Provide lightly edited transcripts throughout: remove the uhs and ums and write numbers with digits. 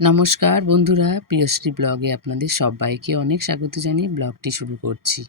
নমস্কার বন্ধুরা, প্রিয়শ্রী ব্লগে আপনাদের সবাইকে অনেক স্বাগত জানিয়ে ব্লগটি শুরু করছি।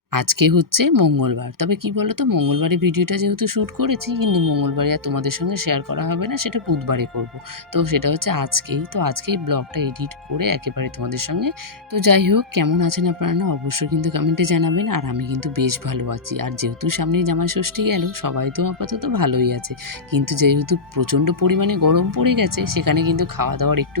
আজকে হচ্ছে মঙ্গলবার। তবে কি বলো তো, মঙ্গলবারে ভিডিওটা যেহেতু শ্যুট করেছি, কিন্তু মঙ্গলবারে আর তোমাদের সঙ্গে শেয়ার করা হবে না, সেটা বুধবারে করব। তো সেটা হচ্ছে আজকেই। তো আজকেই ব্লগটা এডিট করে একেবারে তোমাদের সঙ্গে। তো যাই হোক, কেমন আছেন আপনারা না অবশ্যই কিন্তু কমেন্টে জানাবেন। আর আমি কিন্তু বেশ ভালো আছি। আর যেহেতু সামনেই জামাই ষষ্ঠী গেল, সবাই তো আপাতত ভালোই আছে। কিন্তু যেহেতু প্রচণ্ড পরিমাণে গরম পড়ে গেছে, সেখানে কিন্তু খাওয়া দাওয়ার একটু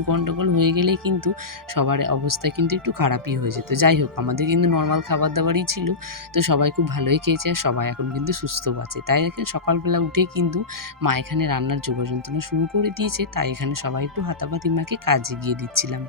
গন্ডগোল হয়ে গেলে কিন্তু সবার অবস্থা কিন্তু একটু খারাপই হয়ে যেত। যাই হোক, আমাদের কিন্তু নর্মাল খাবার দাবারই ছিল। তো সবাই খুব ভালোই খেয়েছে আর সবাই এখন কিন্তু সুস্থও আছে। তাই দেখেন সকালবেলা উঠেই কিন্তু মা এখানে রান্নার যোগাযন্ত্রণা শুরু করে দিয়েছে। তাই এখানে সবাই একটু হাতাপাতি মাকে কাজে গিয়ে দিচ্ছিলাম।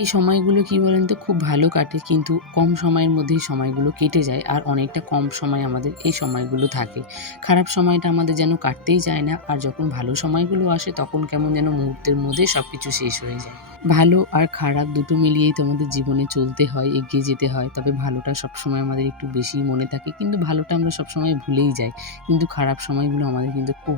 এই সময়গুলো কি বলেন তো, খুব ভালো কাটে, কিন্তু কম সময়ের মধ্যেই সময়গুলো কেটে যায়। আর অনেকটা কম সময় আমাদের এই সময়গুলো থাকে। খারাপ সময়টা আমাদের যেন কাটতেই চায় না, আর যখন ভালো সময়গুলো আসে তখন কেমন যেন মুহূর্তের মধ্যে সব কিছু শেষ হয়ে যায়। ভালো আর খারাপ দুটো মিলিয়েই তো আমাদের জীবনে চলতে হয়, এগিয়ে যেতে হয়। তবে ভালোটা সবসময় আমাদের একটু বেশিই মনে থাকে, কিন্তু ভালোটা আমরা সবসময় ভুলেই যাই। কিন্তু খারাপ সময়গুলো আমাদের কিন্তু খুব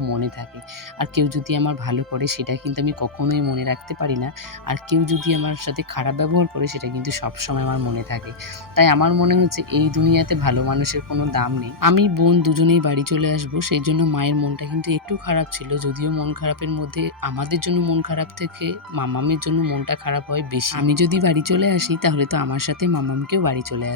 মনে থাকে। আর কেউ যদি আমার ভালো করে, সেটা কিন্তু আমি কখনোই মনে রাখতে পারি না। আর কেউ যদি আমার সাথে খারাপ ব্যবহার করে, সেটা কিন্তু সবসময় আমার মনে থাকে। তাই আমার মনে হচ্ছে এই দুনিয়াতে ভালো মানুষের কোনো দাম নেই। আমি বোন দুজনেই বাড়ি চলে আসবো, সেই জন্য মায়ের মনটা কিন্তু একটু খারাপ ছিল। যদিও মন খারাপের মধ্যে আমাদের জন্য মন খারাপ থেকে মামামের জন্য মনটা খারাপ হয় বেশি। আমি যদি বাড়ি চলে আসি, তাহলে তো আমার সাথে মামামকেও বাড়ি চলে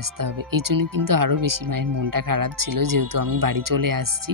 আসতে হবে। এই জন্য কিন্তু আরও বেশি মায়ের মনটা খারাপ ছিল, যেহেতু আমি বাড়ি চলে আসছি।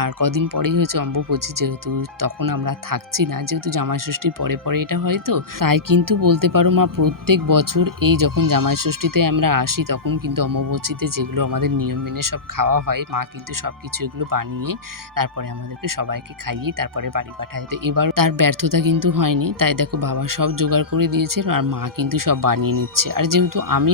আর কদিন পরেই হয়েছে অম্বুবাচী, যেহেতু তখন আমরা থাকছি না, যেহেতু জামাই ষষ্ঠীর পরে পরে এটা হয়, তো তাই কিন্তু বলতে পারো মা প্রত্যেক বছর এই যখন জামাই ষষ্ঠীতে আমরা আসি, তখন কিন্তু অম্বুবাচীতে যেগুলো আমাদের নিয়ম মেনে সব খাওয়া হয়, মা কিন্তু সব কিছু এগুলো বানিয়ে তারপরে আমাদেরকে সবাইকে খাইয়ে তারপরে বাড়ি পাঠায়। তো এবার তার ব্যর্থতা কিন্তু হয়নি। তাই দেখো, বাবা সব জোগাড় করে দিয়েছে আর মা কিন্তু সব বানিয়ে নিচ্ছে। আর যেহেতু আমি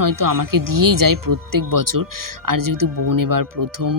হয়তো আমাকে দিয়েই যাই প্রত্যেক বছর, আর যেহেতু বোন এবার প্রথম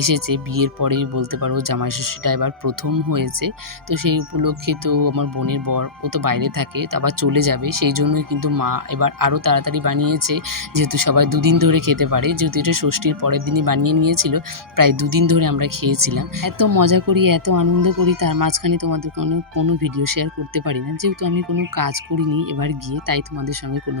এসেছে বিয়ের পরেই, বলতে পারো জামাই ষষ্ঠীটা এবার প্রথম হয়েছে। তো সেই উপলক্ষে তো আমার বোনের বর, ও তো বাইরে থাকে, তো আবার চলে যাবে, সেই জন্যই কিন্তু মা এবার আরও তাড়াতাড়ি বানিয়েছে, যেহেতু সবাই দুদিন ধরে খেতে পারে। যেহেতু এটা ষষ্ঠীর পরের দিনই বানিয়ে নিয়েছিল, প্রায় দুদিন ধরে আমরা খেয়েছিলাম। এত মজা করি, এত আনন্দ করি, তার মাঝখানে তোমাদের কোনো ভিডিও শেয়ার করতে পারি না, যেহেতু আমি কোনো কাজ করিনি এবার গিয়ে, তাই তোমাদের সঙ্গে কোনো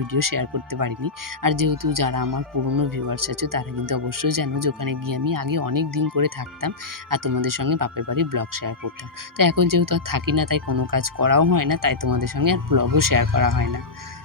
ভিডিও শেয়ার করতে পারিনি। আর যেহেতু যারা আমার পুরনো ভিউয়ার্স আছে, তারা কিন্তু অবশ্যই জানো যে ওখানে গিয়ে আমি আগে অনেক দিন করে থাকতাম আর তোমাদের সঙ্গে বাপের বাড়ির ব্লগ শেয়ার করতাম। তো এখন যেহেতু আর থাকি না, তাই কোনো কাজ করাও হয় না, তাই তোমাদের সঙ্গে আর ব্লগও শেয়ার করা হয় না।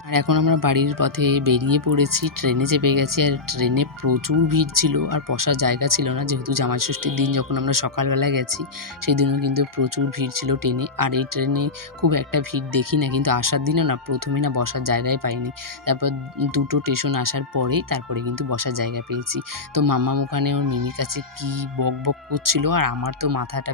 আর এখন আমরা বাড়ির পথে বেরিয়ে পড়েছি, ট্রেনে চেপে গেছি। আর ট্রেনে প্রচুর ভিড় ছিল, আর বসার জায়গা ছিল না, যেহেতু জামাই ষষ্ঠীর দিন যখন আমরা সকালবেলা গেছি, সেই দিনও কিন্তু প্রচুর ভিড় ছিল ট্রেনে। আর এই ট্রেনে খুব একটা ভিড় দেখি না, কিন্তু আসার দিনও না প্রথমে না বসার জায়গায় পাইনি। তারপর দুটো স্টেশন আসার পরেই তারপরে কিন্তু বসার জায়গা পেয়েছি। তো মাম্মাম ওখানে ওর মিমির কাছে কী বক বক করছিল, আর আমার তো মাথাটা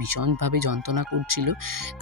ভীষণভাবে যন্ত্রণা করছিল,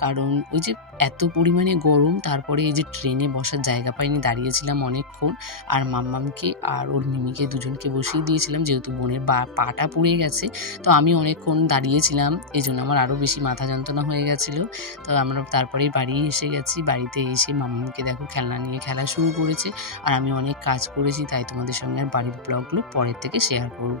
কারণ ওই যে এত পরিমাণে গরম, তারপরে এই যে ট্রেনে বসার জায়গা পাইনি, দাঁড়িয়েছিলাম অনেকক্ষণ। আর মাম্মামকে আর ওর মিমিকে দুজনকে বসিয়ে দিয়েছিলাম, যেহেতু বোনের পাটা পুড়ে গেছে। তো আমি অনেকক্ষণ দাঁড়িয়েছিলাম, এই জন্য আমার আরও বেশি মাথা যন্ত্রণা হয়ে গেছিলো। তো আমরা তারপরেই বাড়ি এসে গেছি। বাড়িতে এসে মাম্মামকে দেখো খেলনা নিয়ে খেলা শুরু করেছে, আর আমি অনেক কাজ করেছি, তাই তোমাদের সঙ্গে আর বাড়ির ব্লগগুলো পরের থেকে শেয়ার করব।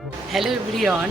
হ্যালো এভরিওয়ান,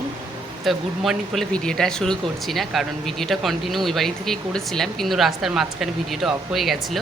তো গুড মর্নিং বলে ভিডিওটা শুরু করছি না, কারণ ভিডিওটা কন্টিনিউ ওই বাড়ি থেকেই করেছিলাম, কিন্তু রাস্তার মাঝখানে ভিডিওটা অফ হয়ে গেছিলো,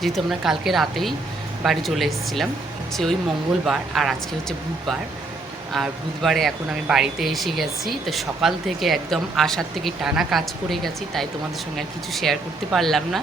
যেহেতু আমরা কালকে রাতেই বাড়ি চলে এসেছিলাম। হচ্ছে ওই মঙ্গলবার, আর আজকে হচ্ছে বুধবার। আর বুধবারে এখন আমি বাড়িতে এসে গেছি। তো সকাল থেকে একদম আসার থেকে টানা কাজ করে গেছি, তাই তোমাদের সঙ্গে আর কিছু শেয়ার করতে পারলাম না।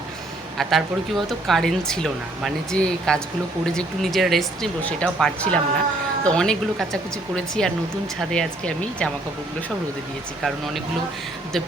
আর তারপরে কী বলতো, কারেন্ট ছিল না, মানে যে কাজগুলো করে যে একটু নিজের রেস্ট নেব, সেটাও পারছিলাম না। তো অনেকগুলো কাচাকুচি করেছি, আর নতুন ছাদে আজকে আমি জামা কাপড়গুলো সব রোদে দিয়েছি, কারণ অনেকগুলো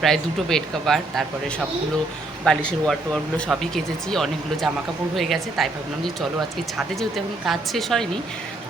প্রায় দুটো বেড কভার, তারপরে সবগুলো বালিশের ওয়ারগুলো সবই কেচেছি, অনেকগুলো জামা কাপড় হয়ে গেছে। তাই ভাবলাম যে চলো আজকে ছাদে, যেহেতু এখন কাজ শেষ হয়নি,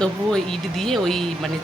তবুও ইট দিয়ে ওই মানে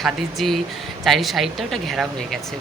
ছাদের যে চারি সাইডটা ওটা ঘেরা হয়ে গেছে।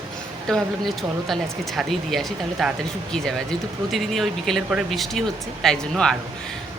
তো ভাবলাম যে চলো তাহলে আজকে ছাদেই দিয়ে আসি, তাহলে তাড়াতাড়ি শুকিয়ে যাবে। যেহেতু প্রতিদিনই ওই বিকেলের পরে বৃষ্টি হচ্ছে, তাই জন্য আরও।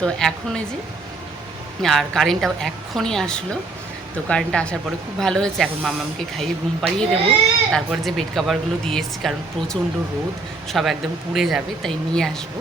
তো এখন এই যে, আর কারেন্টটাও এক্ষুনি আসলো। তো কারেন্টটা আসার পরে খুব ভালো হয়েছে। এখন মামামকে খাইয়ে ঘুম পাড়িয়ে দেবো, তারপরে যে বেড কাভারগুলো দিয়ে এসেছি, কারণ প্রচণ্ড রোদ, সব একদম পুড়ে যাবে, তাই নিয়ে আসবো।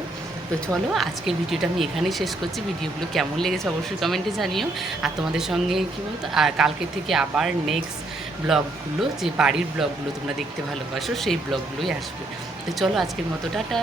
তো চলো আজকের ভিডিওটা আমি এখানেই শেষ করছি। ভিডিওগুলো কেমন লেগেছে অবশ্যই কমেন্টে জানিও। আর তোমাদের সঙ্গে কী বলতো, আর কালকে থেকে আবার নেক্সট ব্লগগুলো, যে বাড়ির ব্লগগুলো তোমরা দেখতে ভালোবাসো, সেই ব্লগগুলোই আসবে। তো চলো আজকের মতো টাটা।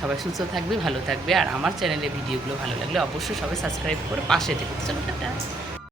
সবাই সুস্থ থাকবে, ভালো থাকবে, আর আমার চ্যানেলে ভিডিওগুলো ভালো লাগলে অবশ্যই সবাই সাবস্ক্রাইব করে পাশে থেকে চলো টাটা।